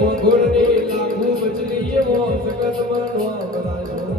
ગોળની લાગુ બચલી એવો જગતમાં નો કરાયો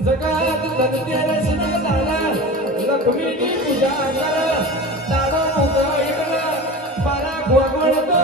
जगत धनतेरसना दाला लक्ष्मीची पूजा कर दादा मुका एकला पारा गोगोळ तो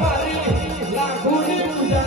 पारी लाखोनी पूजा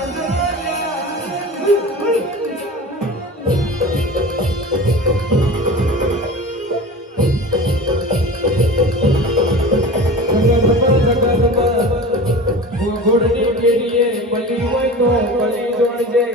गोगोळनी केलीये मली वय तो कली जोडजे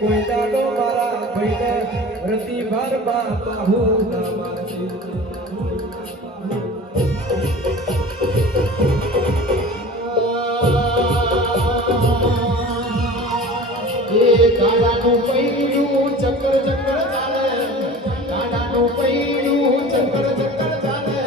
કોઈ દાડો મારા ભાઈને રતિ ભર બાહુ નામાજી એ ગાડાનું પૈડું ચક્કર ચક્કર ચાલે ગાડાનું પૈડું ચક્કર ચક્કર ચાલે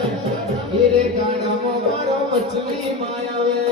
એ રે ગાડામાં મારો મછલી માયાવે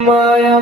માયા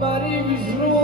મારી વિષ્ણુ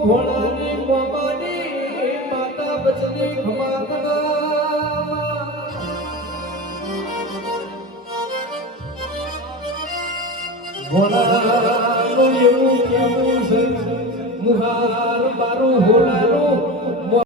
ભોળાની મામાની માતા બચની ખમાતના ભોળાનું એવું કેવું છે મુહાર મારું ભોળાનું